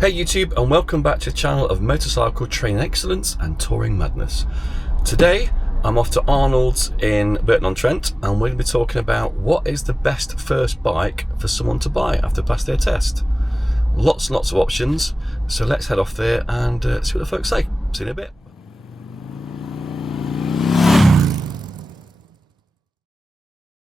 Hey YouTube, and welcome back to the channel of motorcycle training excellence and touring madness. Today I'm off to Arnold's in Burton-on-Trent, and we're going to be talking about what is the best first bike for someone to buy after passing their test. Lots and lots of options, so let's head off there and see what the folks say. See you in a bit.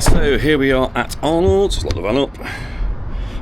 So here we are at Arnold's. Lock the van up.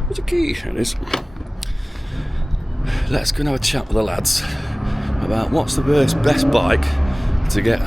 Where's the key? There it is. Let's go and have a chat with the lads about what's the best bike to get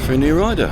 for a new rider.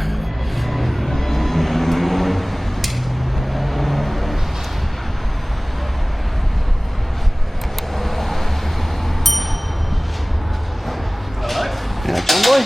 Hello. Yeah, John boy.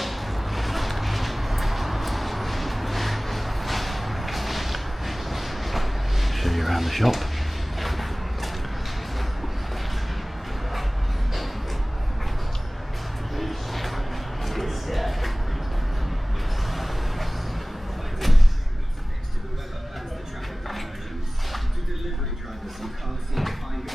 Show you around the shop.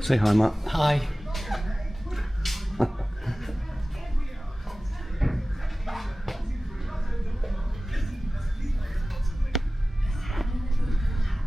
Say hi, Matt. Hi.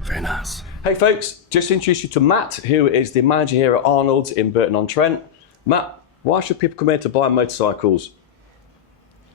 Very nice. Hey folks, just to introduce you to Matt, who is the manager here at Arnold's in Burton-on-Trent. Matt, why should people come here to buy motorcycles?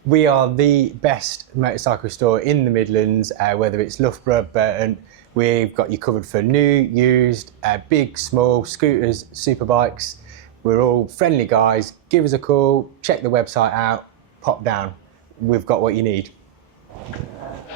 We are the best motorcycle store in the Midlands, whether it's Loughborough, Burton. We've got you covered for new, used, big, small, scooters, superbikes. We're all friendly guys. Give us a call, check the website out, pop down. We've got what you need.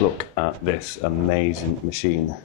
Look at this amazing machine.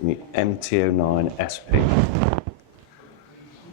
The MT-09 SP.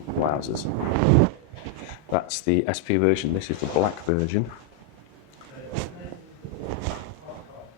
Wowzers. That's the SP version. This is the black version.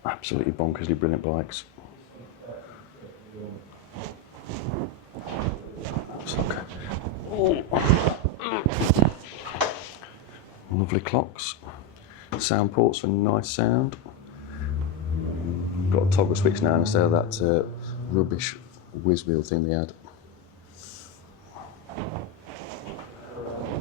Absolutely bonkersly brilliant bikes. Okay. Oh. Lovely clocks. Sound ports for nice sound. Got a toggle switch now instead of that rubbish whiz wheel thing they had.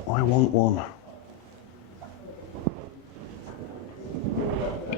I want one.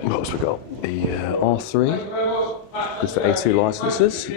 What else we got? The R3 with the A2 licenses.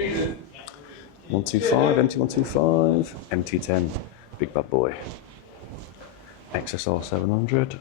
125, MT-125, MT-10, big bad boy. XSR 700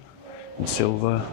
in silver,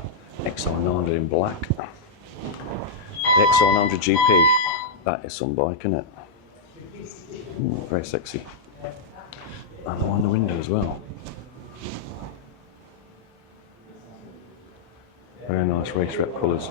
XR 900 in black. The XR 900 GP, that is some bike, isn't it? Ooh, very sexy. And the one in the window as well. Very nice race rep colours.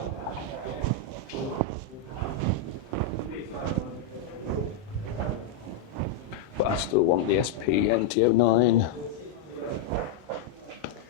But I still want the SP MT-09.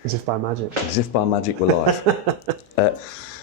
As if by magic. As if by magic we're live.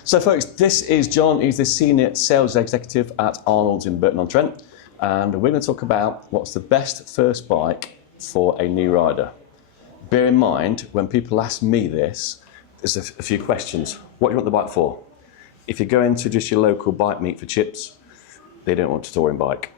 So folks, this is John. He's the Senior Sales Executive at Arnold's in Burton-on-Trent. And we're going to talk about what's the best first bike for a new rider. Bear in mind, when people ask me this, there's a few questions. What do you want the bike for? If you're going to just your local bike meet for chips, they don't want a touring bike.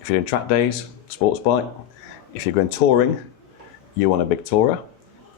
If you're doing track days, sports bike. If you're going touring, you want a big tourer.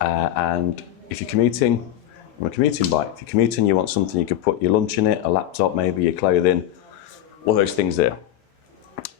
And if you're commuting, you want a commuting bike. If you're commuting, you want something you could put your lunch in it, a laptop maybe, your clothing, all those things there.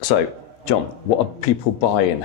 So, John, what are people buying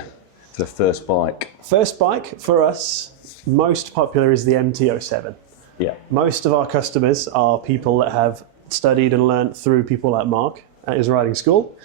for the first bike? First bike for us, most popular is the MT-07. Yeah. Most of our customers are people that have studied and learnt through people like Mark at his riding school.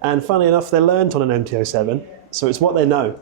And funnily enough, they learnt on an MT-07, so it's what they know.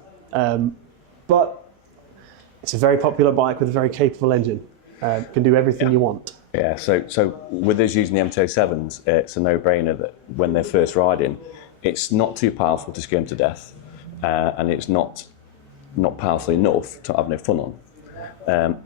But it's a very popular bike with a very capable engine. Can do everything you want. Yeah, so with us using the MT-07s, it's a no-brainer that when they're first riding, it's not too powerful to scare them to death, and it's not powerful enough to have no fun on.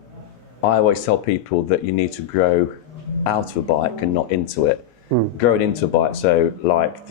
I always tell people that you need to grow out of a bike and not into it. Growing into a bike, so like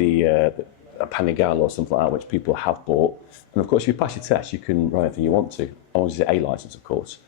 a Panigale or something like that, which people have bought. And of course, if you pass your test, you can ride anything you want to, as long as you get A license, of course.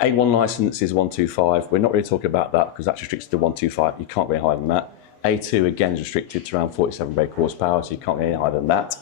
A1 licence is 125. We're not really talking about that because that's restricted to 125. You can't go any higher than that. A2 again is restricted to around 47 brake horsepower, so you can't go any higher than that.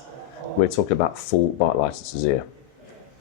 We're talking about full bike licences here.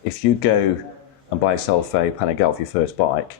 If you go and buy yourself a Panigale for your first bike,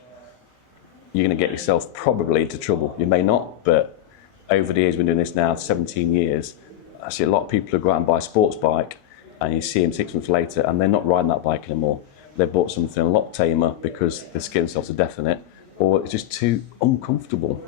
you're going to get yourself probably into trouble. You may not, but over the years, we've been doing this now 17 years. I see a lot of people who go out and buy a sports bike and you see them 6 months later and they're not riding that bike anymore. They bought something a lot tamer because they scared themselves to death in it, or it's just too uncomfortable.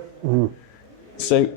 So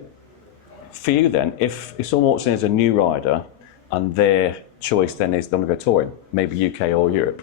for you then, if someone walks in as a new rider and their choice then is they want to go touring, maybe UK or Europe,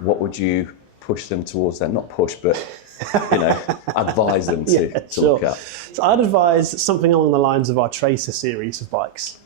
what would you push them towards then? Not push, but advise them to look at? So I'd advise something along the lines of our Tracer series of bikes.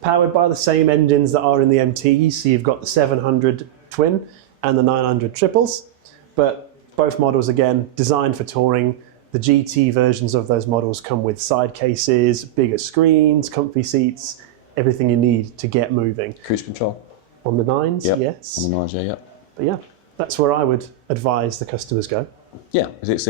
Powered by the same engines that are in the MTs, so you've got the 700 twin and the 900 triples, but both models again designed for touring. The GT versions of those models come with side cases, bigger screens, comfy seats, everything you need to get moving. Cruise control? On the 9s, Yep. yes. On the 9s, yeah. But yeah, that's where I would advise the customers go. Yeah, it's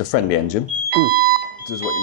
a friendly engine. It does what you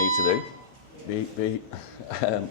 need to do.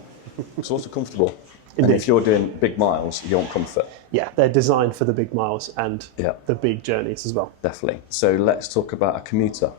It's also comfortable. Indeed. And if you're doing big miles, you want comfort. Yeah, they're designed for the big miles and Yeah. the big journeys as well. Definitely. So let's talk about a commuter.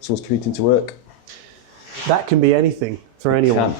Someone's commuting to work. That can be anything for anyone.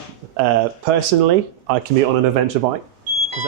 Personally, I commute on an adventure bike because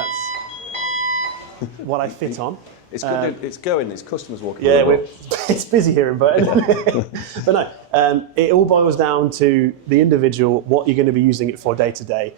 that's what I fit on. It's good. It's going. It's customers walking. Yeah, around. it's busy here in Burton. But no, it all boils down to the individual, what you're going to be using it for day to day.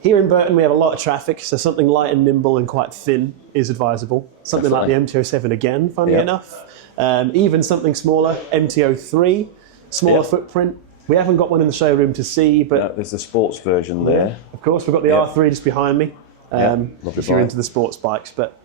Here in Burton, we have a lot of traffic, so something light and nimble and quite thin is advisable. Something like the MT-07 again, funnily enough. Even something smaller, MT-03, smaller footprint. We haven't got one in the showroom to see, but there's the sports version there. Yeah, of course, we've got the R3 just behind me. If you're into the sports bikes, but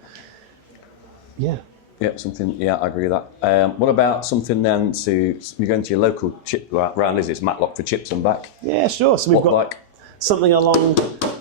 yeah. Yeah, something. Yeah, I agree with that. What about something then you're going to your local chip round? Is it Matlock for chips and back? Yeah, sure. So we've got something along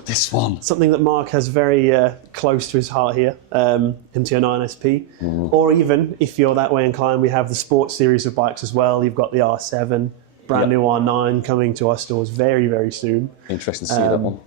this one. Something that Mark has very close to his heart here, MT-09 SP. Or even, if you're that way inclined, we have the sports series of bikes as well. You've got the R7, brand new R9 coming to our stores very, very soon. Interesting to see that one.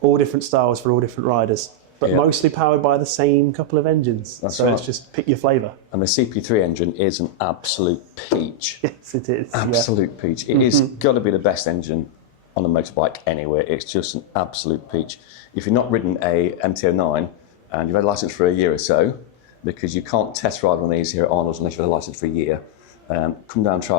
All different styles for all different riders, but mostly powered by the same couple of engines. That's so right. It's just pick your flavour. And the CP3 engine is an absolute peach. Yes, it is. Absolute peach. It is got to be the best engine on a motorbike anywhere. It's just an absolute peach. If you've not ridden a MT-09 and you've had a licence for a year or so, because you can't test ride one of these here at Arnold's unless you've had a licence for a year, come down and try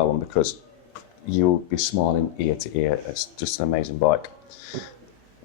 one because you'll be smiling ear to ear. It's just an amazing bike.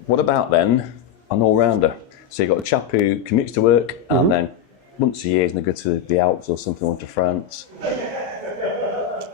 What about then an all-rounder? So you've got a chap who commutes to work and then once a year he's going to go to the Alps or something, or to France.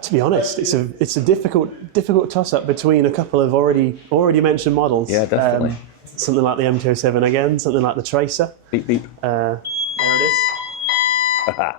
To be honest, it's a difficult toss-up between a couple of already mentioned models. Yeah, definitely. Something like the MT-07 again, something like the Tracer. Beep, beep. There it is.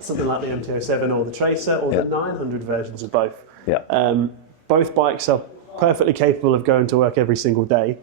Something like the MT-07 or the Tracer or the 900 versions of both. Yeah. Both bikes are perfectly capable of going to work every single day,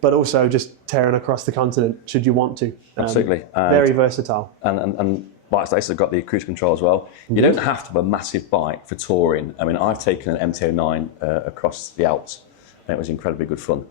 but also just tearing across the continent should you want to. Absolutely. Very versatile. And bikes like this have got the cruise control as well. You don't have to have a massive bike for touring. I mean, I've taken an MT-09 across the Alps, and it was incredibly good fun.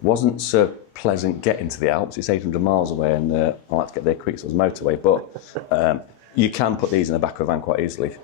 Wasn't so pleasant getting to the Alps. It's 800 miles away, and I like to get there quick, so it was motorway. But you can put these in the back of a van quite easily.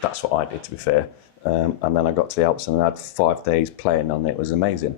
That's what I did, to be fair. And then I got to the Alps and I had 5 days playing on it. It was amazing.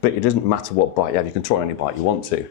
But it doesn't matter what bike you have. You can tour on any bike you want to.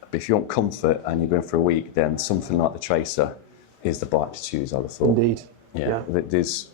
But if you want comfort and you're going for a week, then something like the Tracer is the bike to choose, I would have thought. Indeed. Yeah. There's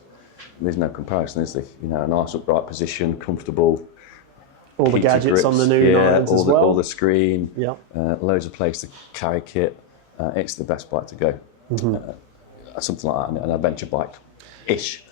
no comparison, is there? You know, a nice upright position, comfortable. All the gadgets on the new Nines as well. All the screen. Yeah. Loads of place to carry kit. It's the best bike to go. Something like that, an adventure bike-ish.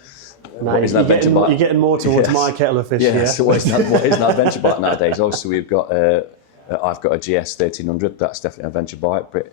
No, you're getting more towards my kettle of fish here. So what is an adventure bike nowadays? Obviously, we've got I've got a GS 1300. That's definitely an adventure bike, but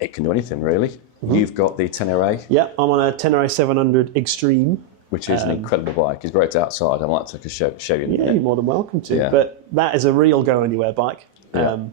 it can do anything really. You've got the Tenere. Yeah, I'm on a Tenere 700 Extreme, which is an incredible bike. It's great outside. I might take a show you. Yeah, you're more than welcome to. Yeah. But that is a real go anywhere bike, and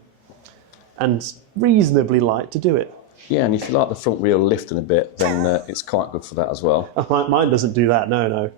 reasonably light to do it. Yeah, and if you like the front wheel lifting a bit, then it's quite good for that as well. Mine doesn't do that. No. No,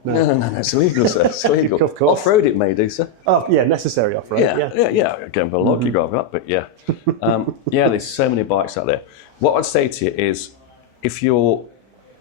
it's illegal, sir. It's illegal. Of course. Off-road it may do, sir. Oh, yeah, necessary off-road. Yeah. Again, for a log you got that, but yeah. There's so many bikes out there. What I'd say to you is, if you're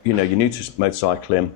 new to motorcycling,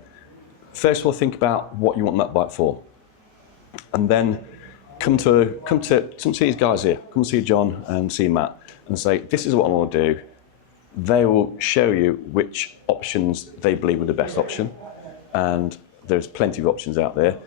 first of all, think about what you want that bike for, and then come to these guys here. Come see John and see Matt, and say, this is what I want to do. They will show you which options they believe are the best option, and there's plenty of options out there.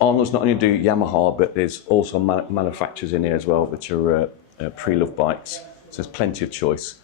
Arnold's not only do Yamaha, but there's also manufacturers in here as well, which are pre-loved bikes. So there's plenty of choice.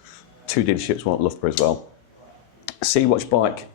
2 dealerships, one at Loughborough as well. See which bike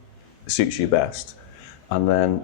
suits you best, and then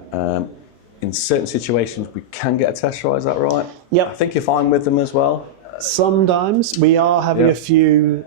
in certain situations we can get a test ride. Is that right? Yep. I think you're fine with them as well. Sometimes we are having Yeah. a few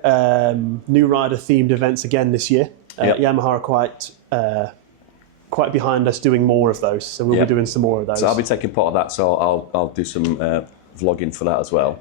new rider themed events again this year. Yamaha are quite behind us doing more of those, so we'll be doing some more of those. So I'll be taking part of that. So I'll do some vlogging for that as well.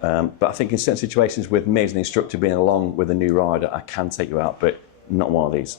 But I think in certain situations, with me as an instructor being along with a new rider, I can take you out, but not one of these.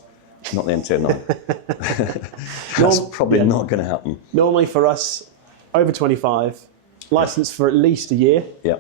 Not the MT-09. That's probably not going to happen. Normally for us, over 25, licensed for at least a year. Yeah.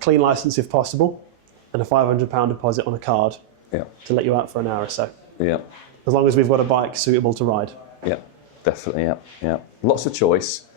Clean license if possible, and a £500 deposit on a card to let you out for an hour or so. Yeah. As long as we've got a bike suitable to ride. Yeah, definitely, yeah. Lots of choice.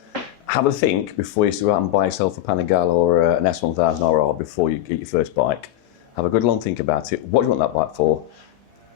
Have a think before you go out and buy yourself a Panigale or an S1000 RR before you get your first bike. Have a good long think about it. What do you want that bike for?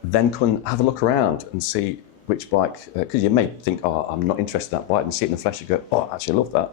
Then come and have a look around and see which bike, because you may think, oh, I'm not interested in that bike, and see it in the flesh, you go, oh, actually I love that.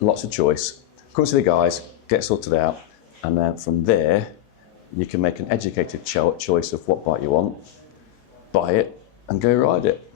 Lots of choice. Come to the guys, get sorted out, and then from there, you can make an educated choice of what bike you want, buy it, and go ride it.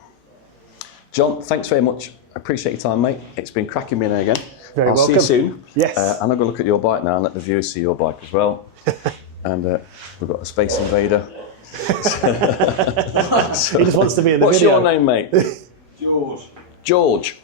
John, thanks very much. I appreciate your time, mate. It's been cracking me in again. Very I'll welcome. see you soon. Yes. And I'm going to look at your bike now and let the viewers see your bike as well. And we've got a Space Invader. He just wants to be in the What's video. your name, mate? George.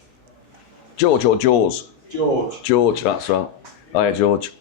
George or Jaws? George, that's right. Hiya, George.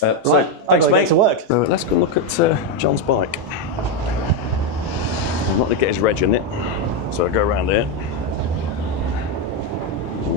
Right, Thanks, I've got to mate. get to work. Let's go and look at John's bike. I'm not going to get his reg in it, so I'll go around here.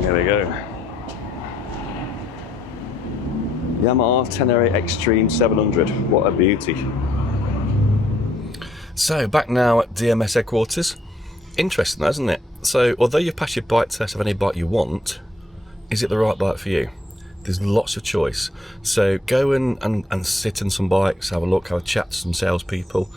There we go. Yamaha Tenere Extreme 700. What a beauty. So, back now at DMS headquarters. Interesting, isn't it? So, although you've passed your bike test of any bike you want, is it the right bike for you? There's lots of choice. So go and sit in some bikes, have a look, have a chat to some salespeople.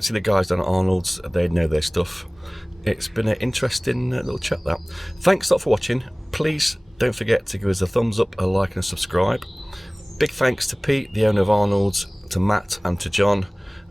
See the guys down at Arnold's, they know their stuff. It's been an interesting little chat, that. Thanks a lot for watching. Please don't forget to give us a thumbs up, a like and a subscribe. Big thanks to Pete, the owner of Arnold's, to Matt and to John.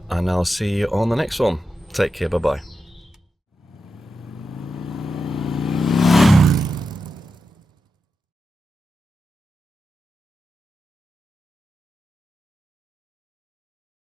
And I'll see you on the next one. Take care, bye-bye.